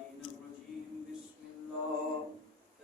اللعين الرجيم. بسم الله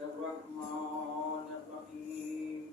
الرحمن الرحيم.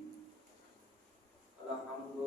الحمد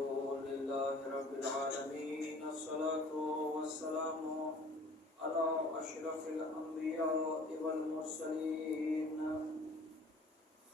لله رب العالمين. الصلاة والسلام على أشرف الأنبياء والمرسلين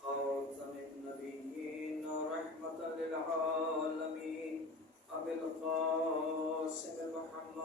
خاتم النبيين رحمة للعالمين أبي القاسم محمد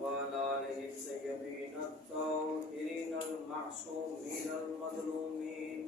وعلى آله الطيبين الطاهرين المعصومين المظلومين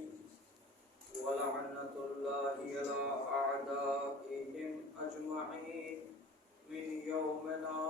ولعنة الله على أعدائهم أجمعين من يومنا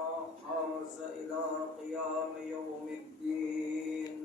هذا إلى قيام يوم الدين.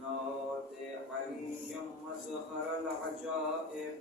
نات علي مظهر العجائب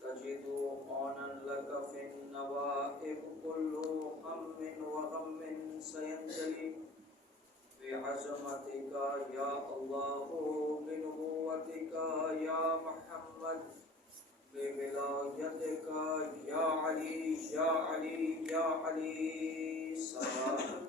تجد آنا لك في النوائب. كل هم وغم سينجلي بعظمتك يا الله بنبوتك يا محمد بولايتك يا علي يا علي يا علي.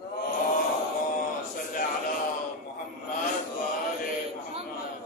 اللهم صل على محمد وآل محمد.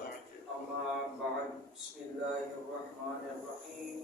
أما بعد. بسم الله الرحمن الرحيم.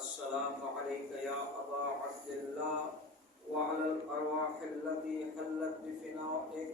السلام عليك يا أبا عبد الله وعلى الأرواح التي حلت بفنائك.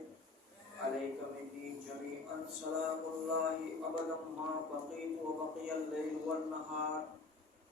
عليك مني جميعا سلام الله أبدا ما بقيت وبقي الليل والنهار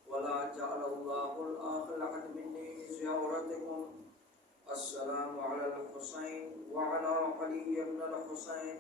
ولا جعل الله الآخر لحد مني زيارتكم. السلام على الحسين وعلى علي بن الحسين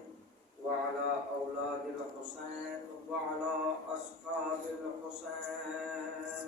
وعلى أولاد الحسين وعلى أصحاب الحسين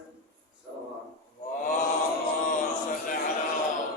سواء. اللهم صل على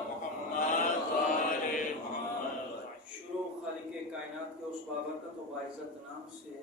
محمد وآل محمد. شروع خالق کائنات کے اس بابرکت و باعزت نام سے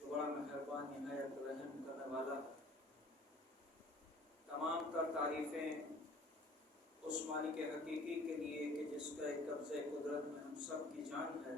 جو بڑا مہربان نہایت رحم کرنے والا. تمام تر تعریفیں اس مالک حقیقی کے لیے کہ جس کا ایک قبضہ قدرت میں ہم سب کی جان ہے.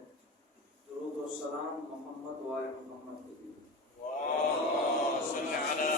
درود و سلام محمد و آل محمد کے لیے. اللهم صل على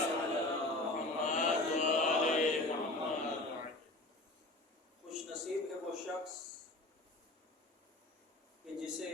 محمد وآل محمد. خوش نصیب ہے وہ شخص کہ جسے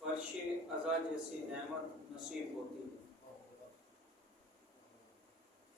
فرش عزا جیسی نعمت نصیب ہوتی ہے.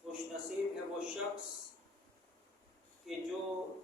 خوش نصیب ہے وہ شخص کہ جو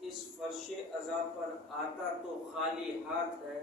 اس فرش عزا پر آتا تو خالی ہاتھ ہے.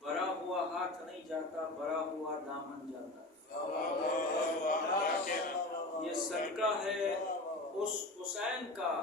بھرا ہوا ہاتھ نہیں جاتا، بھرا ہوا دامن جاتا. یہ صدقہ ہے اس حسین کا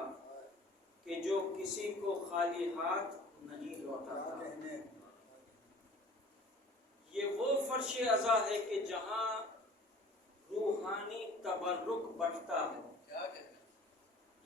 کہ جو کسی کو خالی ہاتھ نہیں لوٹاتا. یہ وہ فرش عزا ہے کہ جہاں روحانی تبرک بٹھتا ہے.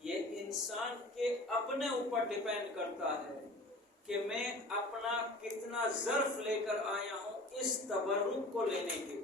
یہ انسان کے اپنے اوپر ڈیپینڈ کرتا ہے کہ میں اپنا کتنا ظرف لے کر آیا ہوں اس تبرک کو لینے کے لیے.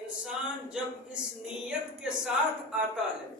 انسان جب اس نیت کے ساتھ آتا ہے،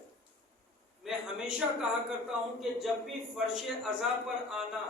میں ہمیشہ کہا کرتا ہوں کہ جب بھی فرش عزا پر آنا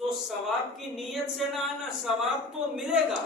تو ثواب کی نیت سے نہ آنا. ثواب تو ملے گا،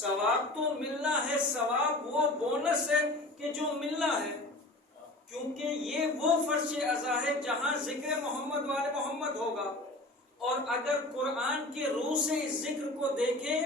ثواب تو ملنا ہے. ثواب وہ بونس ہے کہ جو ملنا ہے، کیونکہ یہ وہ فرش عزا ہے جہاں ذکر محمد والے محمد ہوگا. اور اگر قرآن کے روح سے اس ذکر کو دیکھیں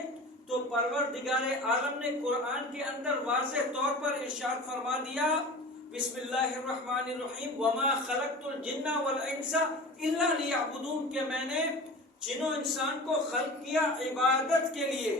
تو پروردگار عالم نے قرآن کے اندر واضح طور پر ارشاد فرما دیا بسم اللہ الرحمن الرحیم وما خلقت الجن والانس الا لیعبدون کہ میں نے جن و انسان کو خلق کیا عبادت کے لیے.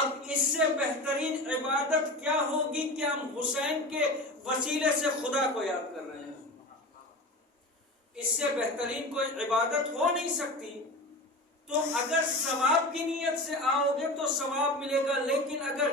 اب اس سے بہترین عبادت کیا ہوگی کہ ہم حسین کے وسیلے سے خدا کو یاد کر رہے ہیں. اس سے بہترین کوئی عبادت ہو نہیں سکتی. تو اگر ثواب کی نیت سے آؤ گے تو ثواب ملے گا، لیکن اگر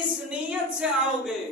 اس نیت سے آؤ گے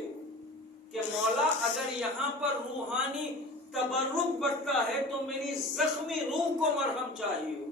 کہ مولا اگر یہاں پر روحانی تبرک بڑھتا ہے تو میری زخمی روح کو مرہم چاہیے،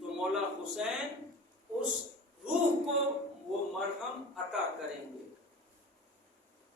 تو مولا حسین اس روح کو وہ مرہم عطا کریں گے.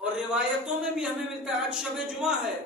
اور روایتوں میں بھی ہمیں ملتا ہے، آج شب جمعہ ہے،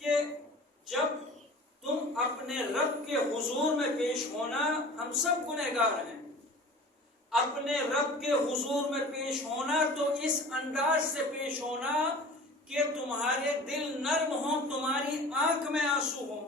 کہ جب تم اپنے رب کے حضور میں پیش ہونا، ہم سب گنہگار ہیں، اپنے رب کے حضور میں پیش ہونا تو اس اس انداز سے پیش ہونا کہ تمہارے دل نرم ہوں، تمہاری آنکھ میں آنسو ہوں.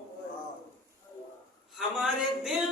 ہمارے دل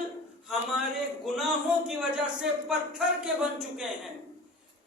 ہمارے گناہوں کی وجہ سے پتھر کے بن چکے ہیں.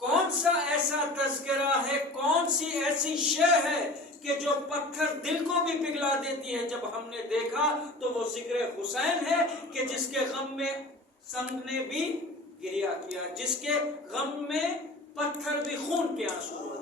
کون سا ایسا تذکرہ ہے، کون سی ایسی شے ہے کہ جو پتھر دل کو بھی پگھلا دیتی ہے؟ جب ہم نے دیکھا تو وہ ذکر حسین ہے کہ جس کے غم میں سنگ نے بھی گریا کیا، جس کے غم میں پتھر بھی خون کے آنسو ہوئے.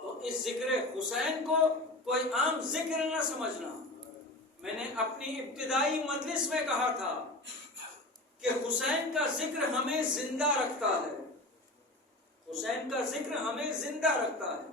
تو اس ذکر حسین کو کوئی عام ذکر نہ سمجھنا. میں نے اپنی ابتدائی مجلس میں کہا تھا کہ حسین کا ذکر ہمیں زندہ رکھتا ہے. حسین کا ذکر ہمیں زندہ رکھتا ہے.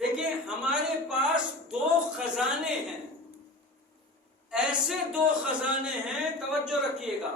دیکھیں، ہمارے پاس 2 خزانے ہیں. ایسے 2 خزانے ہیں، توجہ رکھیے گا،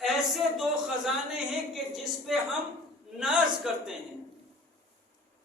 ایسے 2 خزانے ہیں کہ جس پہ ہم ناز کرتے ہیں.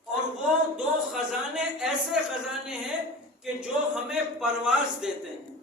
اور وہ 2 خزانے ایسے خزانے ہیں کہ جو ہمیں پرواز دیتے ہیں.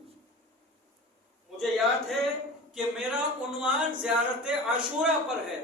مجھے یاد ہے کہ میرا عنوان زیارت عاشورہ پر ہے.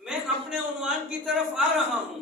میں اپنے عنوان کی طرف آ رہا ہوں،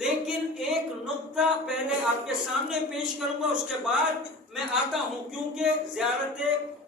لیکن ایک نقطہ پہلے آپ کے سامنے پیش کروں گا، اس کے بعد میں آتا ہوں، کیونکہ زیارت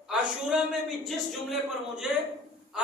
عاشورہ میں بھی جس جملے پر مجھے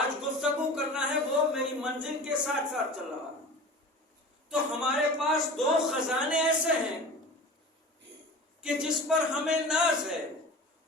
آج گفتگو کرنا ہے وہ میری منزل کے ساتھ ساتھ چل رہا ہے. تو ہمارے پاس 2 خزانے ایسے ہیں کہ جس پر ہمیں ناز ہے،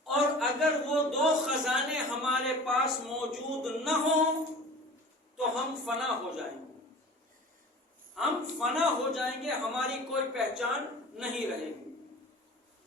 اور اگر وہ 2 خزانے ہمارے پاس موجود نہ ہوں تو ہم فنا ہو جائیں گے. ہم فنا ہو جائیں گے، ہماری کوئی پہچان نہیں رہے گی.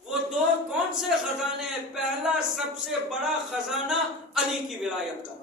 وہ 2 کون سے خزانے ہیں؟ پہلا سب سے بڑا خزانہ علی کی ولایت کا.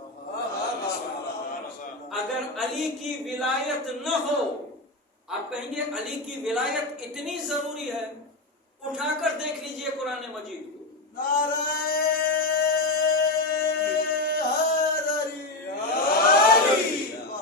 اگر علی کی ولایت نہ ہو، آپ کہیں گے علی کی ولایت اتنی ضروری ہے، اٹھا کر دیکھ لیجئے قرآن مجید کو.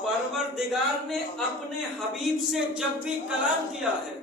پروردگار نے اپنے حبیب سے جب بھی کلام کیا ہے،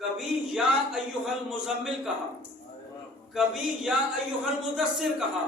کبھی یا ایھا المزمل کہا، کبھی یا ایھا المدثر کہا،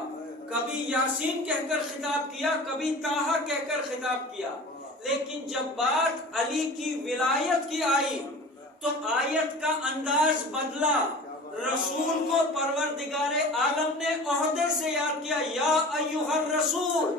کبھی یاسین کہہ کر خطاب کیا، کبھی طٰہٰ کہہ کر خطاب کیا. لیکن جب بات علی کی ولایت کی آئی تو آیت کا انداز بدلا. رسول کو پروردگار عالم نے عہدے سے یاد کیا، یا ایھا الرسول.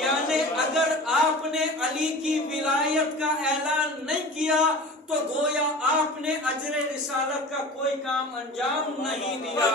یعنی اگر آپ نے علی کی ولایت کا اعلان نہیں کیا تو گویا آپ نے اجر رسالت کا کوئی کام انجام نہیں دیا.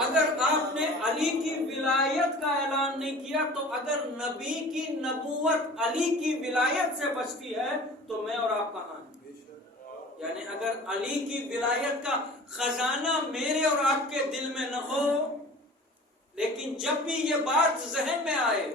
اگر آپ نے علی کی ولایت کا اعلان نہیں کیا تو اگر نبی کی نبوت علی کی ولایت سے بچتی ہے تو میں اور آپ کہاں ہیں؟ یعنی اگر علی کی ولایت کا خزانہ میرے اور آپ کے دل میں نہ ہو، لیکن جب بھی یہ بات ذہن میں آئے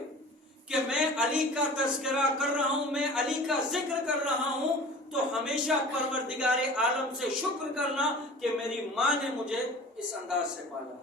کہ میں علی کا تذکرہ کر رہا ہوں، میں علی کا ذکر کر رہا ہوں، تو ہمیشہ پروردگار عالم سے شکر کرنا کہ میری ماں نے مجھے اس انداز سے پالا.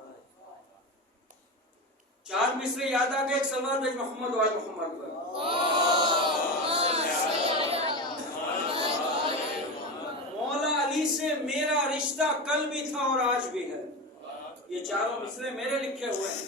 4 مصرے یاد آ گئے. ایک سلوات بھیج محمد وآل محمد پر. مولا علی سے میرا رشتہ کل بھی تھا اور آج بھی ہے. یہ 4 مصرے میرے لکھے ہوئے ہیں،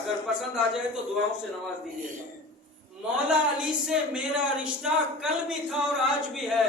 اگر پسند آ جائے تو دعاؤں سے نواز دیجیے گا. مولا علی سے میرا رشتہ کل بھی تھا اور آج بھی ہے.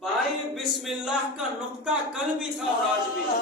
بھائی بسم اللہ کا نقطہ کل بھی تھا اور آج بھی ہے.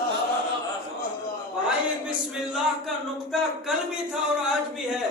بھائی بسم اللہ کا نقطہ کل بھی تھا اور آج بھی ہے.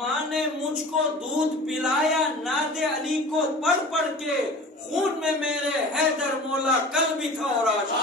ماں نے مجھ کو دودھ پلایا ناد علی کو پڑھ پڑھ کے، خون میں میرے حیدر مولا کل بھی تھا اور آج بھی.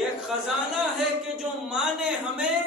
یہ خزانہ ہے کہ جو ماں نے ہمیں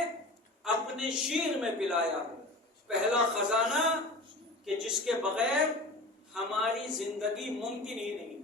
اپنے شیر میں پلایا. پہلا خزانہ کہ جس کے بغیر ہماری زندگی ممکن ہی نہیں،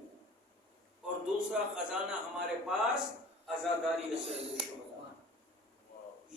اور دوسرا خزانہ ہمارے پاس عزاداری ہے.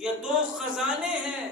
یہ 2 خزانے ہیں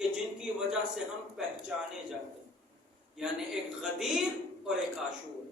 کہ جن کی وجہ سے ہم پہچانے جاتے ہیں، یعنی ایک غدیر اور ایک عاشور.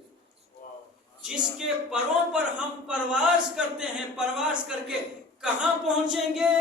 جس کے پروں پر ہم پرواز کرتے ہیں، پرواز کر کے کہاں پہنچیں گے؟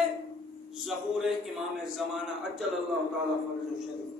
ظہور امام زمانہ عجل اللہ تعالی فرجہ شریف.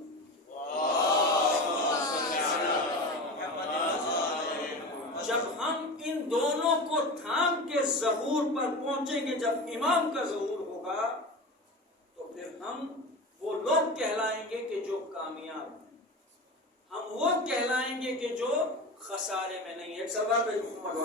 جب ہم ان دونوں کو تھام کے ظہور پر پہنچیں گے، جب امام کا ظہور ہوگا تو پھر ہم وہ لوگ کہلائیں گے کہ جو کامیاب ہیں، ہم وہ کہلائیں گے کہ جو خسارے میں نہیں۔ ایک سوال ہے محمد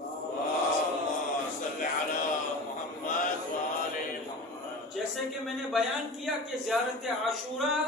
اللهم صل على محمد وآل محمد۔ جیسے کہ میں نے بیان کیا کہ زیارت عاشوراء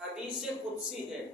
حدیث قدسی ہے،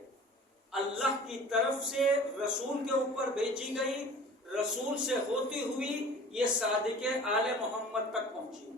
اللہ کی طرف سے رسول کے اوپر بھیجی گئی، رسول سے ہوتی ہوئی یہ صادق آل محمد تک پہنچی،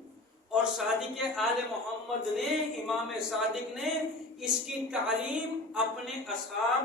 اور صادق آل محمد نے، امام صادق نے اس کی تعلیم اپنے اصحاب،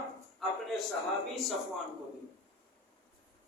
اپنے صحابی صفوان کو دی۔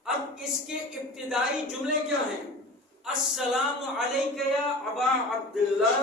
اب اس کے ابتدائی جملے کیا ہیں؟ السلام علیک یا ابا عبداللہ،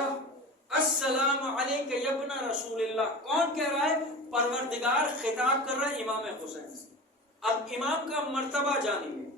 السلام علیک یا ابن رسول اللہ۔ کون کہہ رہا ہے؟ پروردگار خطاب کر رہا ہے امام حسین سے۔ اب امام کا مرتبہ جانیے،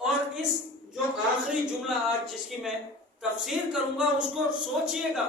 اور اس جو آخری جملہ آج جس کی میں تفسیر کروں گا اس کو سوچئے گا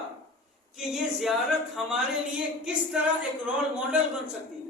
کہ یہ زیارت ہمارے لیے کس طرح ایک رول ماڈل بن سکتی ہے۔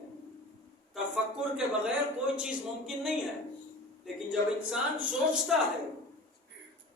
تفکر کے بغیر کوئی چیز ممکن نہیں ہے، لیکن جب انسان سوچتا ہے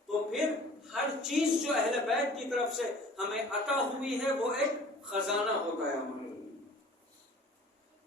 تو پھر ہر چیز جو اہل بیت کی طرف سے ہمیں عطا ہوئی ہے وہ ایک خزانہ ہوتا ہے ہمارے لیے۔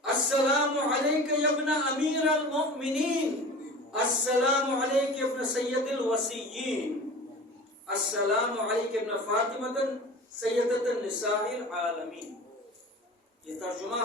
السلام علیک یا ابن امیر المؤمنین، السلام علیک ابن سید الوصیین، السلام علیک ابن فاطمہ سیدۃ النساء العالمین۔ یہ ترجمہ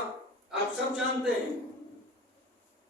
آپ سب جانتے ہیں۔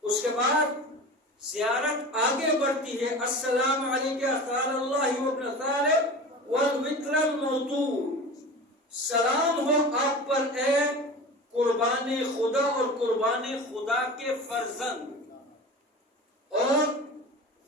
اس کے بعد زیارت آگے بڑھتی ہے، السلام علیک خال اللہ وابن طالب والوتر الموتور، سلام ہو آپ پر اے قربان خدا اور قربان خدا کے فرزند، اور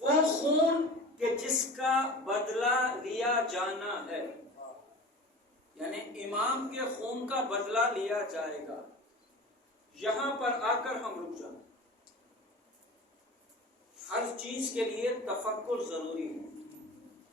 وہ خون کہ جس کا بدلہ لیا جانا ہے، یعنی امام کے خون کا بدلہ لیا جائے گا۔ یہاں پر آ کر ہم رک جائیں۔ ہر چیز کے لیے تفکر ضروری ہے۔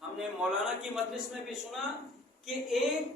ہم نے مولانا کی مجلس میں بھی سنا کہ ایک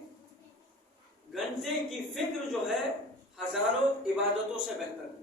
گھنٹے کی فکر جو ہے ہزاروں عبادتوں سے بہتر ہے۔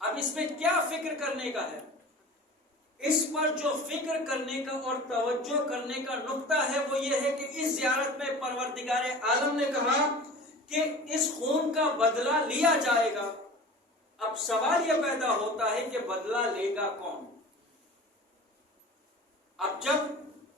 اب اس میں کیا فکر کرنے کا ہے؟ اس پر جو فکر کرنے کا اور توجہ کرنے کا نقطہ ہے وہ یہ ہے کہ اس زیارت میں پروردگار عالم نے کہا کہ اس خون کا بدلہ لیا جائے گا۔ اب سوال یہ پیدا ہوتا ہے کہ بدلہ لے گا کون؟ اب جب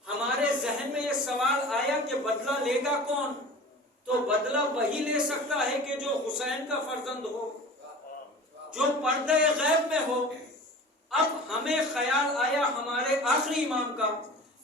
ہمارے ذہن میں یہ سوال آیا کہ بدلہ لے گا کون، تو بدلہ وہی لے سکتا ہے کہ جو حسین کا فرزند ہو، جو پردہ غیب میں ہو۔ اب ہمیں خیال آیا ہمارے آخری امام کا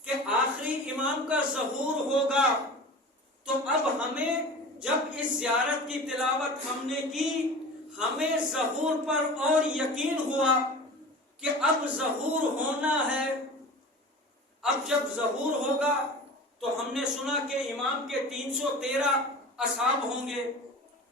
کہ آخری امام کا ظہور ہوگا، تو اب ہمیں جب اس زیارت کی تلاوت ہم نے کی، ہمیں ظہور پر اور یقین ہوا کہ اب ظہور ہونا ہے۔ اب جب ظہور ہوگا تو ہم نے سنا کہ امام کے 313 اصحاب ہوں گے،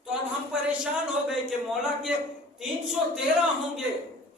تو اب ہم پریشان ہو گئے کہ مولا کے 313 ہوں گے،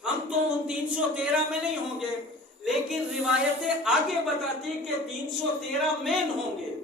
ہم تو ان 313 میں نہیں ہوں گے، لیکن روایتیں آگے بتاتی کہ 313 مین ہوں گے،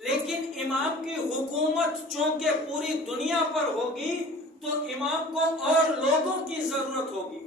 لیکن امام کی حکومت چونکہ پوری دنیا پر ہوگی تو امام کو اور لوگوں کی ضرورت ہوگی،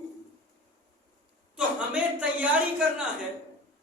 تو ہمیں تیاری کرنا ہے۔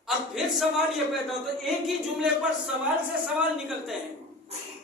اب پھر سوال یہ پیدا ہوتا ہے، ایک ہی جملے پر سوال سے سوال نکلتے ہیں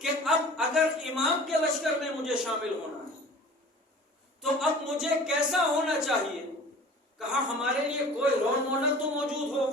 کہ اب اگر امام کے لشکر میں مجھے شامل ہونا ہے تو اب مجھے کیسا ہونا چاہیے؟ کہا ہمارے لیے کوئی رول ماڈل تو موجود ہو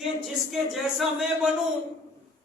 کہ جس کے جیسا میں بنوں۔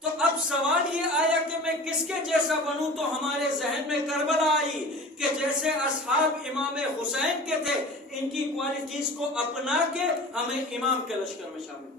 تو اب سوال یہ آیا کہ میں کس کے جیسا بنوں، تو ہمارے ذہن میں کربلا آئی کہ جیسے اصحاب امام حسین کے تھے، ان کی کوالٹیز کو اپنا کے ہمیں امام کے لشکر میں شامل۔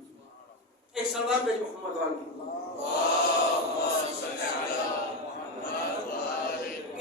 ایک سلوات بھیج محمد والی۔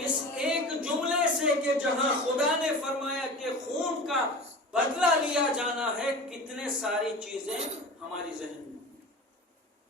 اس ایک جملے سے کہ جہاں خدا نے فرمایا کہ خون کا بدلہ لیا جانا ہے، کتنے ساری چیزیں ہماری ذہن میں،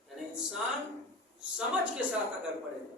یعنی انسان سمجھ کے ساتھ اگر پڑھے گا۔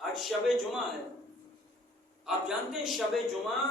آج شب جمعہ ہے، آپ جانتے ہیں شب جمعہ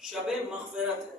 شب مغفرت ہے،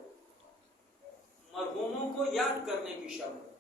مرحوموں کو یاد کرنے کی شب ہے،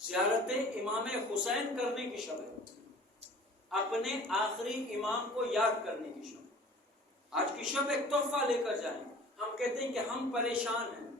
زیارت امام حسین کرنے کی شب ہے، اپنے آخری امام کو یاد کرنے کی شب۔ آج کی شب ایک تحفہ لے کر جائیں، ہم کہتے ہیں کہ ہم پریشان ہیں،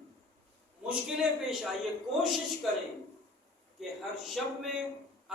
مشکلیں پیش آئیے، کوشش کریں کہ ہر شب میں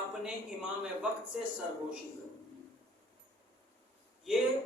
اپنے امام وقت سے سرگوشی کریں۔ یہ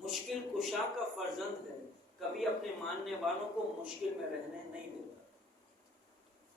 مشکل کشا کا فرزند ہے، کبھی اپنے ماننے والوں کو مشکل میں رہنے نہیں دیتا،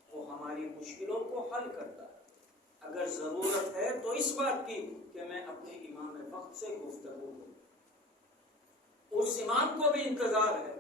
وہ ہماری مشکلوں کو حل کرتا ہے۔ اگر ضرورت ہے تو اس بات کی کہ میں اپنے امام وقت سے گفتگو کروں، اس امام کو بھی انتظار ہے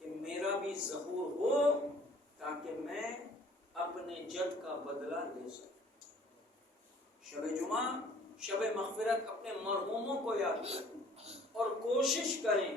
کہ میرا بھی ظہور ہو تاکہ میں اپنے جد کا بدلہ لے سکوں۔ شب جمعہ، شب مغفرت، اپنے مرحوموں کو یاد کریں اور کوشش کریں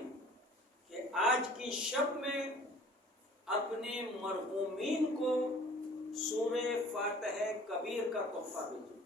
کہ آج کی شب میں اپنے مرحومین کو سورہ فاتحہ کبیر کا تحفہ بھیجیں۔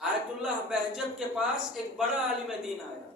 آیت اللہ بہجت کے پاس ایک بڑا عالم دین آیا،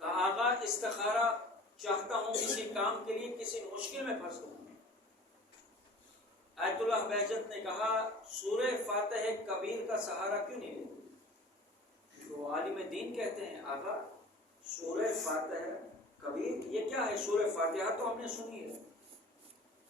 کہا آقا استخارہ چاہتا ہوں کسی کام کے لیے، کسی مشکل میں پھنس ہوں۔ آیت اللہ بہجت نے کہا سورہ فاتحہ کبیر کا سہارا کیوں نہیں لیتے؟ تو عالم دین کہتے ہیں آقا سورہ فاتحہ کبیر یہ کیا ہے؟ سورہ فاتحہ تو ہم نے سنی ہے۔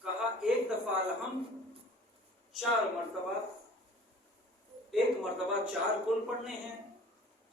کہا ایک دفعہ الحمد 4 مرتبہ، ایک مرتبہ 4 کل پڑھنے ہیں،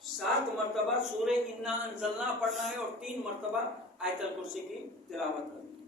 7 مرتبہ سورہ انا انزلنا پڑھنا ہے اور 3 مرتبہ آیت الکرسی کی تلاوت کرنی ہے۔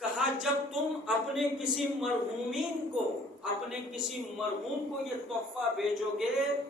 کہا جب تم اپنے کسی مرحومین کو، اپنے کسی مرحوم کو یہ تحفہ بھیجو گے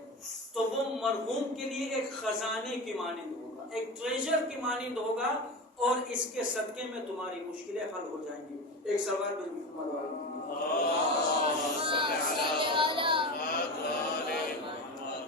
تو وہ مرحوم کے لیے ایک خزانے کی مانند ہوگا، ایک ٹریجر کی مانند ہوگا، اور اس کے صدقے میں تمہاری مشکلیں حل ہو جائیں گی۔ ایک سوال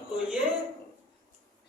تو یہ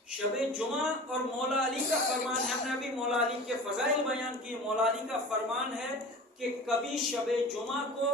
شب جمعہ اور مولا علی کا فرمان ہے۔ ہم نے ابھی مولا علی کے فضائل بیان کیے۔ مولا علی کا فرمان ہے کہ کبھی شب جمعہ کو،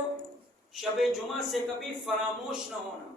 شب جمعہ سے کبھی فراموش نہ ہونا،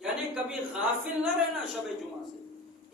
یعنی کبھی غافل نہ رہنا شب جمعہ سے،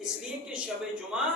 اس لیے کہ شب جمعہ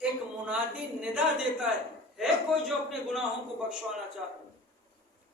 ایک منادی ندا دیتا ہے کوئی جو اپنے گناہوں کو بخشوانا چاہتا ہے۔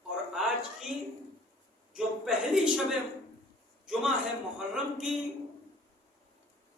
اور آج کی جو پہلی شب جمعہ ہے محرم کی،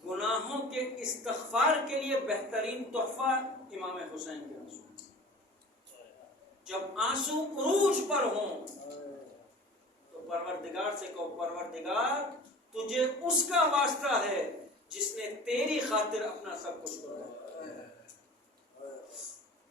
گناہوں کے استغفار کے لیے بہترین تحفہ امام حسین کے آنسو۔ جب آنسو عروج پر ہوں تو پروردگار سے کہو پروردگار تجھے اس کا واسطہ ہے جس نے تیری خاطر اپنا سب کچھ کرایا،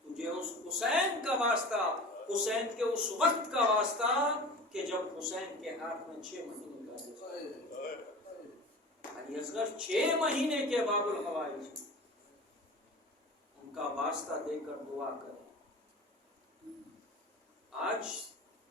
تجھے اس حسین کا واسطہ، حسین کے اس وقت کا واسطہ کہ جب حسین کے ہاتھ میں 6 مہینے کا علی اصغر 6 مہینے کے باب الحوائج، ان کا واسطہ دے کر دعا کریں۔ آج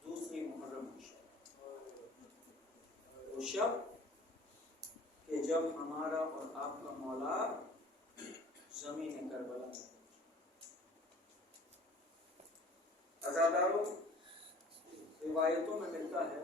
دوسری محرم کی شب، وہ شب کہ جب ہمارا اور آپ کا مولا زمین کربلا میں۔ عزاداروں، روایتوں میں ملتا ہے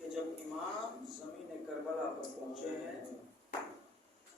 کہ جب امام زمین کربلا پر پہنچے ہیں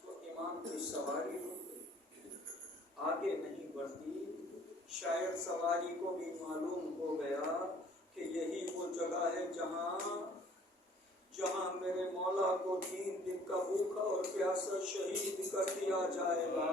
تو امام کی سواری آگے نہیں بڑھتی، شاید سواری کو بھی معلوم ہو گیا کہ یہی وہ جگہ ہے جہاں میرے مولا کو 3 دن کا بھوکا اور پیاسا شہید کر دیا جائے گا۔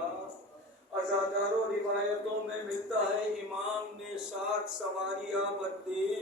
عزاداروں، روایتوں میں ملتا ہے امام نے 7 سواریاں بدلی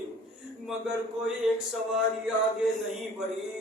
مگر کوئی ایک سواری آگے نہیں بڑھی۔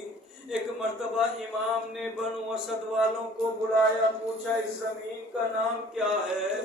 ایک مرتبہ امام نے بنو اسد والوں کو بلایا، پوچھا اس زمین کا نام کیا ہے؟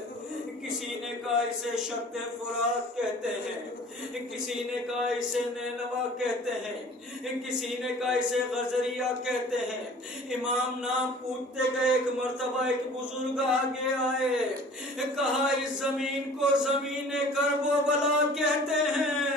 کسی نے کہا اسے شط فرات کہتے ہیں، کسی نے کہا اسے نینوا کہتے ہیں، کسی نے کہا اسے غزریہ کہتے ہیں۔ امام نام پوچھتے گئے، ایک مرتبہ ایک بزرگ آگے آئے، کہا اس زمین کو زمین کرب و بلا کہتے ہیں۔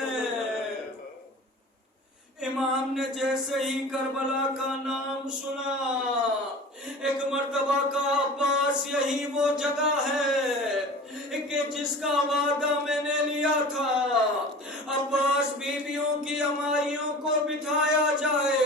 امام نے جیسے ہی کربلا کا نام سنا، ایک مرتبہ کا عباس یہی وہ جگہ ہے کہ جس کا وعدہ میں نے لیا تھا، عباس بیویوں کی امائیوں کو بٹھایا جائے۔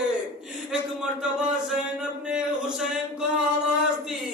ایک مرتبہ زینب نے حسین کو آواز دی،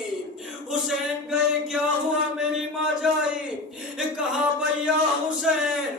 حسین گئے، کیا ہوا میری ماں جائی؟ کہا بھیا حسین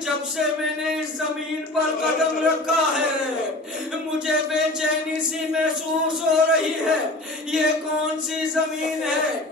جب سے میں نے اس زمین پر قدم رکھا ہے مجھے بے چینی سی محسوس ہو رہی ہے. یہ کون سی زمین ہے؟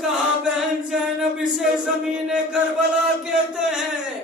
کہا بہن زینب اسے زمین کربلا کہتے ہیں.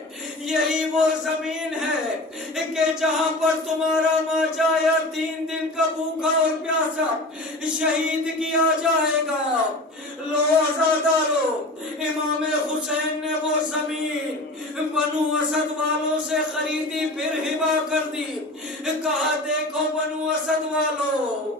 یہی وہ زمین ہے کہ جہاں پر تمہارا ماں جایا 3 دن کا بھوکا اور پیاسا شہید کیا جائے گا. لو عزادارو، امام حسین نے وہ زمین بنو اسد والوں سے خریدی پھر ہبا کر دی. کہا دیکھو بنو اسد والو،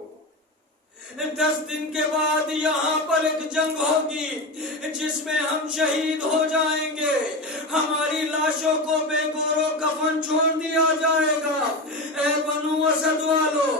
10 دن کے بعد یہاں پر ایک جنگ ہوگی جس میں ہم شہید ہو جائیں گے. ہماری لاشوں کو بے گور و کفن چھوڑ دیا جائے گا. اے بنو اسد والو،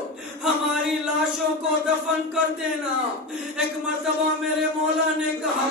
ہماری لاشوں کو دفن کر دینا. ایک مرتبہ میرے مولا نے کہا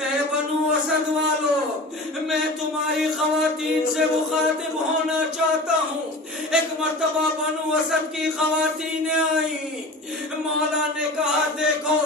اے بنو اسد والو، میں تمہاری خواتین سے مخاطب ہونا چاہتا ہوں. ایک مرتبہ بنو اسد کی خواتین آئیں. مولا نے کہا دیکھو،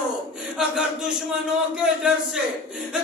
اگر دشمنوں کے ڈر سے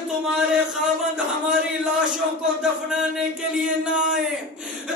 تمہارے خاوند ہماری لاشوں کو دفنانے کے لیے نہ آئے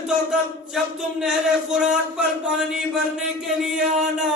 تو تب جب تم نہر فرات پر پانی بھرنے کے لیے آنا،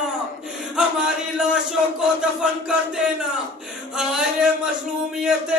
ہماری لاشوں کو دفن کر دینا. ہائے مظلومیت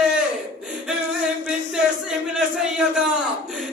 بنت ابن سیدہ.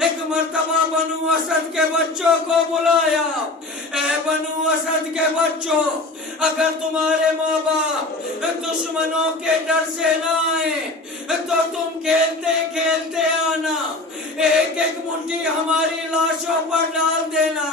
ایک مرتبہ بنو اسد کے بچوں کو بلایا. اے بنو اسد کے بچوں، اگر تمہارے ماں باپ دشمنوں کے ڈر سے نہ آئے تو تم کھیلتے کھیلتے آنا، ایک ایک منٹھی ہماری لاشوں پر ڈال دینا.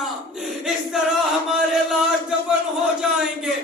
اس طرح ہمارے لاش دفن ہو جائیں گے.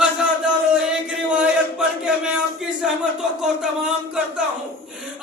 عزادارو، ایک روایت پڑھ کے میں آپ کی زحمتوں کو تمام کرتا ہوں.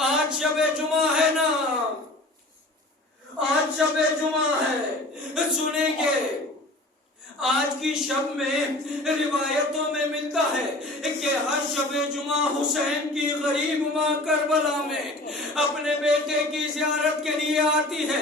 آج شب جمعہ ہے نا، آج شب جمعہ ہے. سنیں گے آج کی شب میں روایتوں میں ملتا ہے کہ ہر شب جمعہ حسین کی غریب ماں کربلا میں اپنے بیٹے کی زیارت کے لیے آتی ہے.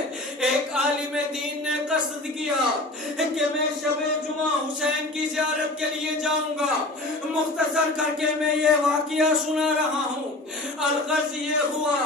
ایک عالم دین نے قصد کیا کہ میں شب جمعہ حسین کی زیارت کے لیے جاؤں گا. مختصر کر کے میں یہ واقعہ سنا رہا ہوں. الغرض یہ ہوا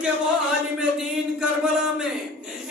کہ وہ عالم دین کربلا میں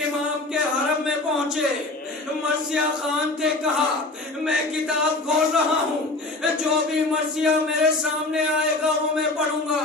امام کے حرم میں پہنچے. مرثیہ خان تھے. کہا میں کتاب کھول رہا ہوں، جو بھی مرثیہ میرے سامنے آئے گا وہ میں پڑھوں گا.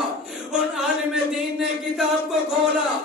ان عالم دین نے کتاب کو کھولا.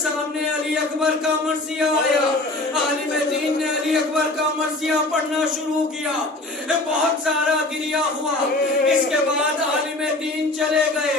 سامنے علی اکبر کا مرثیہ آیا. عالم دین نے علی اکبر کا مرثیہ پڑھنا شروع کیا. بہت سارا گریہ ہوا. اس کے بعد عالم دین چلے گئے،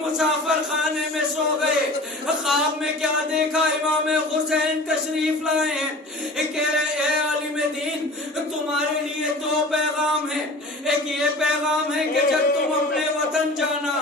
مسافر خانے میں سو گئے. خواب میں کیا دیکھا؟ امام حسین تشریف لائے ہیں. کہہ رہے اے عالم دین، تمہارے لیے 2 پیغام ہیں. ایک یہ پیغام ہے کہ جب تم اپنے وطن جانا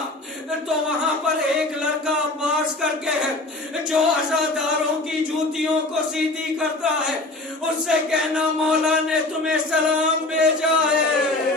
تو وہاں پر ایک لڑکا عباس کر کے ہے جو عزاداروں کی جوتیوں کو سیدھی کرتا ہے، اس سے کہنا مولا نے تمہیں سلام بھیجا ہے.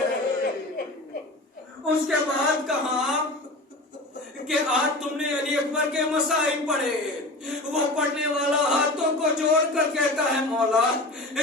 اس کے بعد کہا کہ آج تم نے علی اکبر کے مصائب پڑھے. وہ پڑھنے والا ہاتھوں کو جوڑ کر کہتا ہے مولا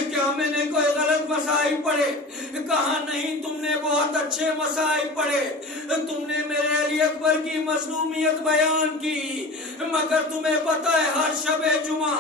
کیا میں نے کوئی غلط مصائب پڑھے؟ کہا نہیں، تم نے بہت اچھے مصائب پڑھے. تم نے میرے علی اکبر کی مظلومیت بیان کی، مگر تمہیں پتہ ہے ہر شب جمعہ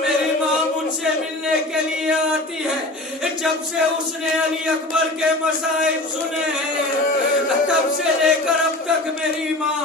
میری ماں مجھ سے ملنے کے لیے آتی ہے. جب سے اس نے علی اکبر کے مصائب سنے ہیں تب سے لے کر اب تک میری ماں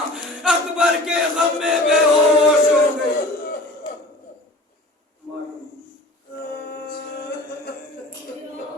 اکبر کے غم میں بے ہوش ہو گئی.